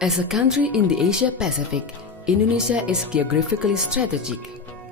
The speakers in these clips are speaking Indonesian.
As a country in the Asia-Pacific, Indonesia is geographically strategic.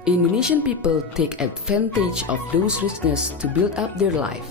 Indonesian people take advantage of those richness to build up their life.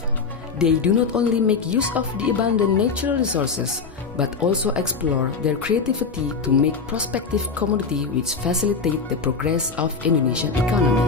They do not only make use of the abundant natural resources, but also explore their creativity to make prospective commodity which facilitate the progress of Indonesian economy.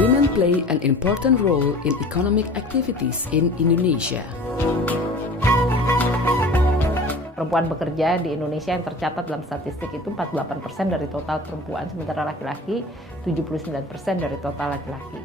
Women play an important role in economic activities in Indonesia. Perempuan bekerja di Indonesia yang tercatat dalam statistik itu 48% dari total perempuan, sementara laki-laki 79% dari total laki-laki.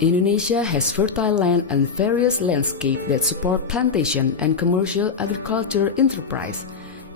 Indonesia has fertile land and various landscape that support plantation and commercial agriculture enterprise,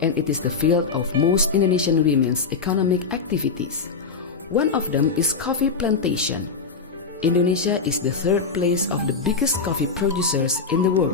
and it is the field of most Indonesian women's economic activities. One of them is coffee plantation. Indonesia is the third place of the biggest coffee producers in the world.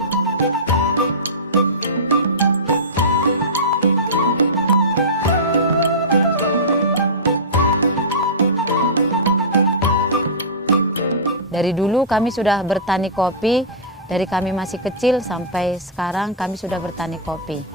Dari dulu kami sudah bertani kopi, dari kami masih kecil sampai sekarang kami sudah bertani kopi.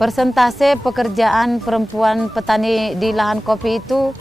Persentase pekerjaan perempuan petani di lahan kopi itu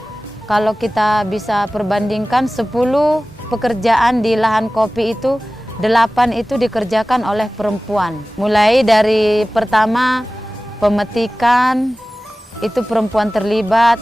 kalau kita bisa perbandingkan 10 pekerjaan di lahan kopi itu 8 itu dikerjakan oleh perempuan. Mulai dari pertama pemetikan itu perempuan terlibat,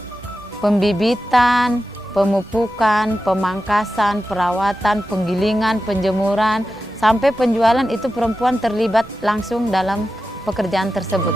pembibitan, pemupukan, pemangkasan, perawatan, penggilingan, penjemuran, sampai penjualan itu perempuan terlibat langsung dalam pekerjaan tersebut.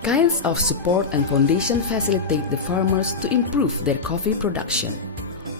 Kinds of support and foundation facilitate the farmers to improve their coffee production.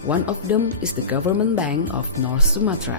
One of them is the Government Bank of North Sumatra.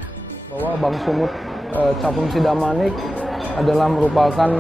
Bahwa Bank Sumut Capung Sidamanik adalah merupakan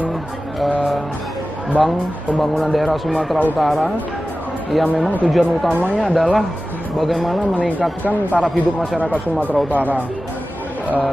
bank pembangunan daerah Sumatera Utara yang memang tujuan utamanya adalah bagaimana meningkatkan taraf hidup masyarakat Sumatera Utara.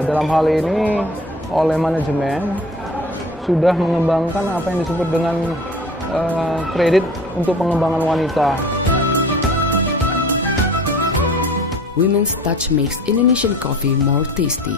Dalam hal ini oleh manajemen sudah mengembangkan apa yang disebut dengan kredit untuk pengembangan wanita. Women's touch makes Indonesian coffee more tasty.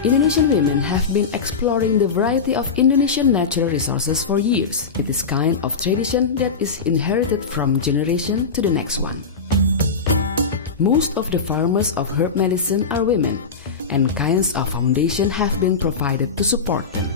Indonesian women have been exploring the variety of Indonesian natural resources for years. It is kind of tradition that is inherited from generation to the next one. Most of the farmers of herb medicine are women, and kinds of foundation have been provided to support them.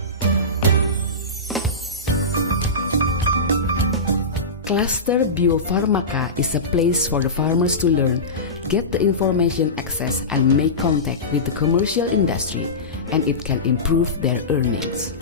Cluster Biofarmaka is a place for the farmers to learn, get the information access, and make contact with the commercial industry, and it can improve their earnings.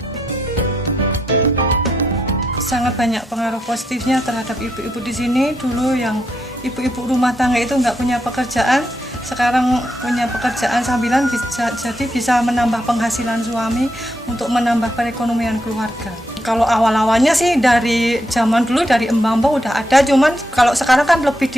Sangat banyak pengaruh positifnya terhadap ibu-ibu di sini. Dulu yang ibu-ibu rumah tangga itu nggak punya pekerjaan, sekarang punya pekerjaan sambilan, jadi bisa menambah penghasilan suami untuk menambah perekonomian keluarga. Kalau awal-awalnya sih dari zaman dulu dari embang-embang udah ada, cuman kalau sekarang kan lebih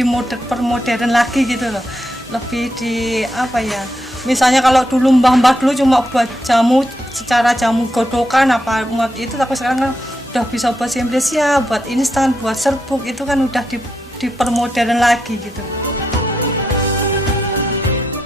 permodern lagi gitu loh. Lebih di apa ya? Misalnya kalau dulu mbah-mbah dulu cuma buat jamu secara jamu godokan apa itu, tapi sekarang kan udah bisa buat simplicia, buat instan, buat serbuk, itu kan udah dipermodern lagi gitu.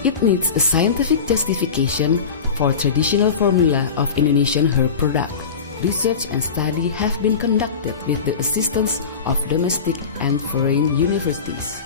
It needs a scientific justification for traditional formula of Indonesian herb product. Research and study have been conducted with the assistance of domestic and foreign universities.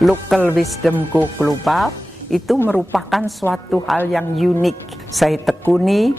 Local wisdom go global itu merupakan suatu hal yang unik. Saya tekuni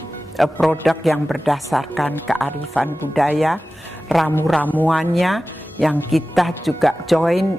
produk yang berdasarkan kearifan budaya, ramu-ramuannya yang kita juga join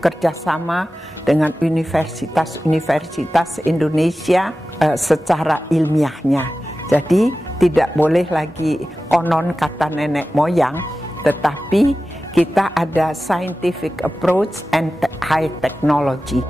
kerjasama dengan universitas-universitas Indonesia secara ilmiahnya. Jadi tidak boleh lagi konon kata nenek moyang, tetapi kita ada scientific approach and high technology.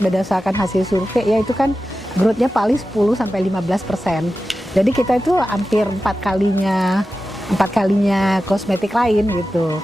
Berdasarkan hasil survei ya itu kan growth-nya paling 10-15%. Jadi kita itu hampir 4 kalinya kosmetik lain gitu.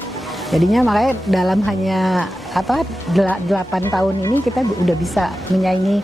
Jadinya makanya dalam hanya 8 tahun ini kita udah bisa menyaingi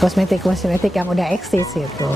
kosmetik yang udah eksis gitu.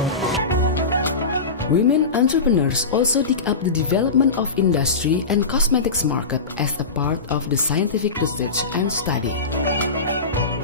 Women entrepreneurs also take up the development of industry and cosmetics market as a part of the scientific research and study.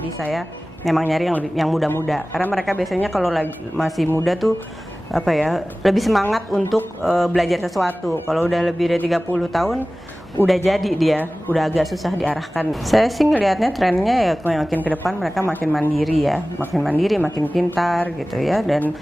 Jadi saya memang nyari yang muda-muda, karena mereka biasanya kalau masih muda tuh lebih semangat untuk belajar sesuatu. Kalau udah lebih dari 30 tahun udah jadi dia, udah agak susah diarahkan. Saya sih ngelihatnya trennya ya makin ke depan mereka makin mandiri, makin pintar gitu ya, dan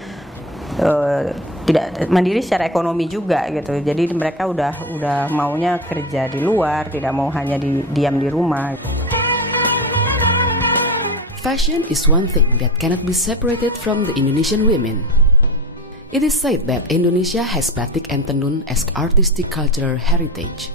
tidak mandiri secara ekonomi juga gitu. Jadi mereka udah maunya kerja di luar, tidak mau hanya diam di rumah. Fashion is one thing that cannot be separated from the Indonesian women. It is said that Indonesia has batik and tenun as artistic cultural heritage.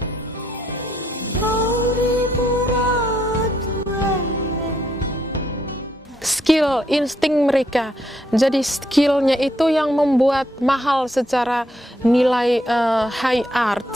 Skill, insting mereka. Jadi skillnya itu yang membuat mahal secara nilai high art.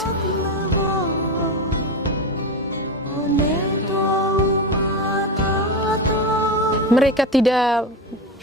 Mereka tidak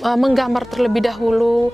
menggambar terlebih dahulu,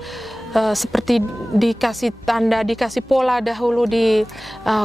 seperti dikasih tanda, dikasih pola dahulu di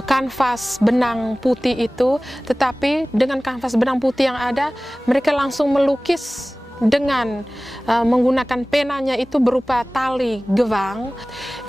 kanvas benang putih itu, tetapi dengan kanvas benang putih yang ada, mereka langsung melukis dengan menggunakan penanya itu berupa tali gewang.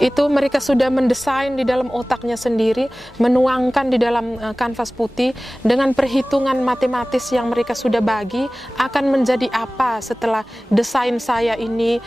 Itu mereka sudah mendesain di dalam otaknya sendiri, menuangkan di dalam kanvas putih dengan perhitungan matematis yang mereka sudah bagi akan menjadi apa setelah desain saya ini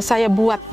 saya buat.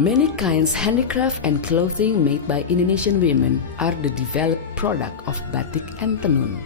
Many kinds handicraft and clothing made by Indonesian women are the developed product of batik and tenun.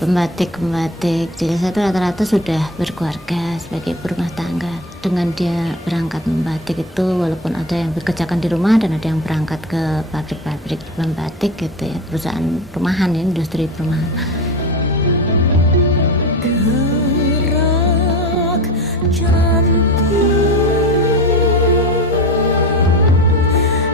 Pembatik-pembatik di desa itu rata-rata sudah berkeluarga sebagai berumah tangga. Dengan dia berangkat membatik itu, walaupun ada yang bekerjakan di rumah dan ada yang berangkat ke pabrik-pabrik membatik gitu ya, perusahaan rumahan ya, industri perumahan.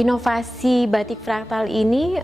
Inovasi batik fraktal ini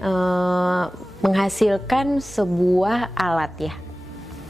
menghasilkan sebuah alat ya.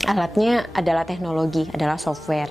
Alatnya adalah teknologi, adalah software.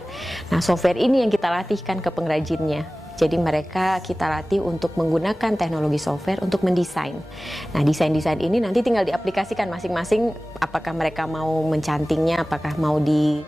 Nah, software ini yang kita latihkan ke pengrajinnya. Jadi mereka kita latih untuk menggunakan teknologi software untuk mendesain. Nah, desain-desain ini nanti tinggal diaplikasikan masing-masing, apakah mereka mau mencantingnya, apakah mau di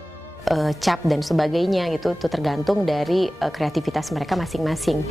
cap dan sebagainya gitu. Itu tergantung dari kreativitas mereka masing-masing.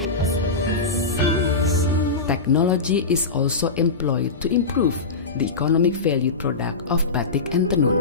Technology is also employed to improve the economic value product of batik and tenun.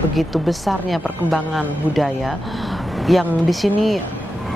Begitu besarnya perkembangan budaya yang di sini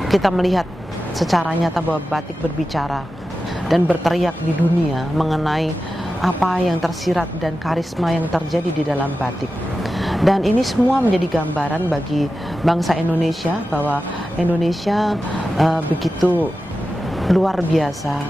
kita melihat secara nyata bahwa batik berbicara dan berteriak di dunia mengenai apa yang tersirat dan karisma yang terjadi di dalam batik. Dan ini semua menjadi gambaran bagi bangsa Indonesia bahwa Indonesia begitu luar biasa,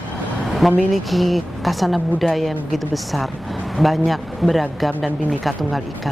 memiliki khazanah budaya yang begitu besar, banyak, beragam, dan Bhinneka Tunggal Ika.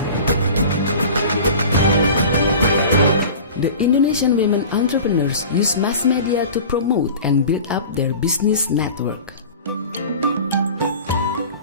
The Indonesian women entrepreneurs use mass media to promote and build up their business network.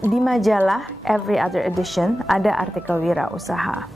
Di majalah Every Other Edition ada artikel wirausaha.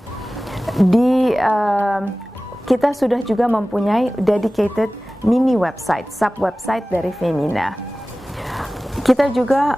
Kita sudah juga mempunyai dedicated mini website, sub website dari Femina. Kita juga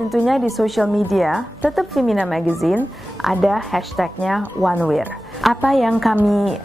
tentunya di social media, tetap Femina Magazine, ada hashtagnya OneWear. Apa yang kami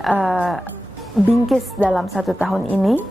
bingkis dalam 1 tahun ini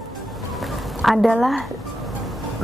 adalah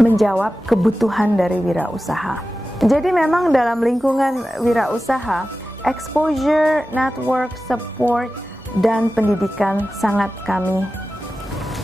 menjawab kebutuhan dari wirausaha. Jadi memang dalam lingkungan wirausaha, exposure, network, support, dan pendidikan sangat kami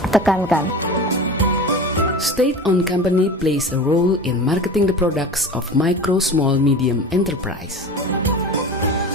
tekankan. State-owned company plays a role in marketing the products of micro, small, medium enterprise.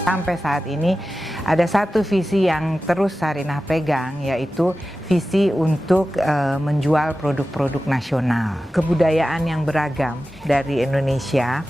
Sampai saat ini ada satu visi yang terus Sarinah pegang, yaitu visi untuk menjual produk-produk nasional. Kebudayaan yang beragam dari Indonesia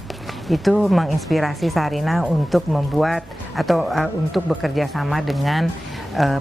itu menginspirasi Sarinah untuk membuat atau untuk bekerja sama dengan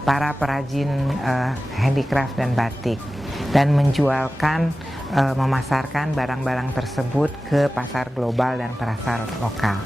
para perajin handicraft dan batik dan menjualkan, memasarkan barang-barang tersebut ke pasar global dan pasar lokal.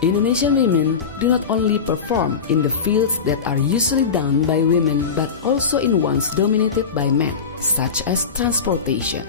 Indonesian women do not only perform in the fields that are usually done by women, but also in ones dominated by men, such as transportation.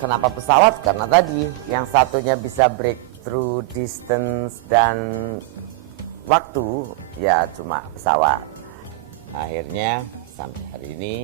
Kenapa pesawat? Karena tadi yang satunya bisa breakthrough distance dan waktu, ya cuma pesawat. Akhirnya sampai hari ini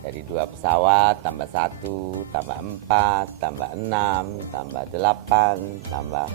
dari 2 pesawat, tambah 1, tambah 4, tambah 6, tambah 8, tambah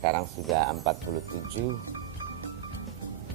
sekarang sudah 47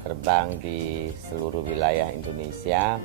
terbang di seluruh wilayah Indonesia.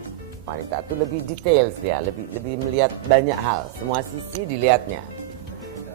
Wanita itu lebih detail dia, lebih melihat banyak hal, semua sisi dilihatnya.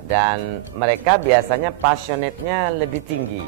Dan mereka biasanya passionate-nya lebih tinggi.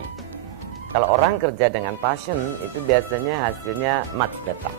Kalau orang kerja dengan passion, itu biasanya hasilnya much better.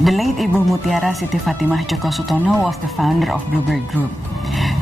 The late Ibu Mutiara Siti Fatimah Djoko Sutono was the founder of Bluebird Group.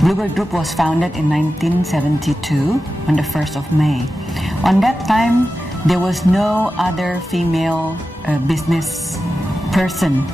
Bluebird Group was founded in 1972 on the 1st of May. On that time, there was no other female business person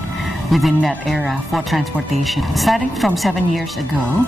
within that era for transportation. Starting from 7 years ago,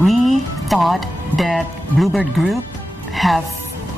we thought that Bluebird Group have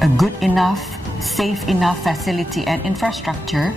a good enough, safe enough facility and infrastructure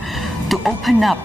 to open up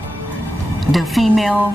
the female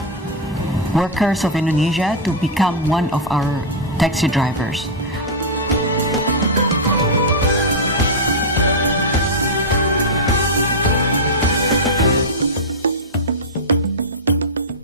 workers of Indonesia to become one of our taxi drivers.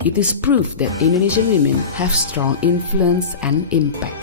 It is proof that Indonesian women have strong influence and impact.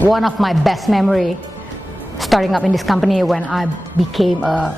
One of my best memory starting up in this company when I became a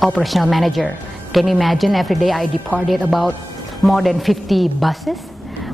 operational manager. Can you imagine every day I departed about more than 50 buses,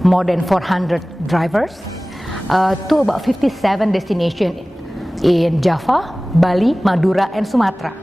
more than 400 drivers, to about 57 destinations in Java, Bali, Madura, and Sumatra.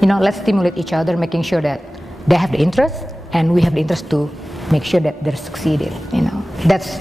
You know, let's stimulate each other, making sure that they have the interest and we have the interest to make sure that they're succeeding. You know, that's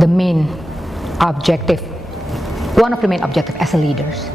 the main objective. One of the main objectives as a leaders.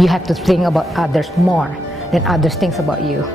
You have to think about others more than others think about you.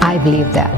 I believe that.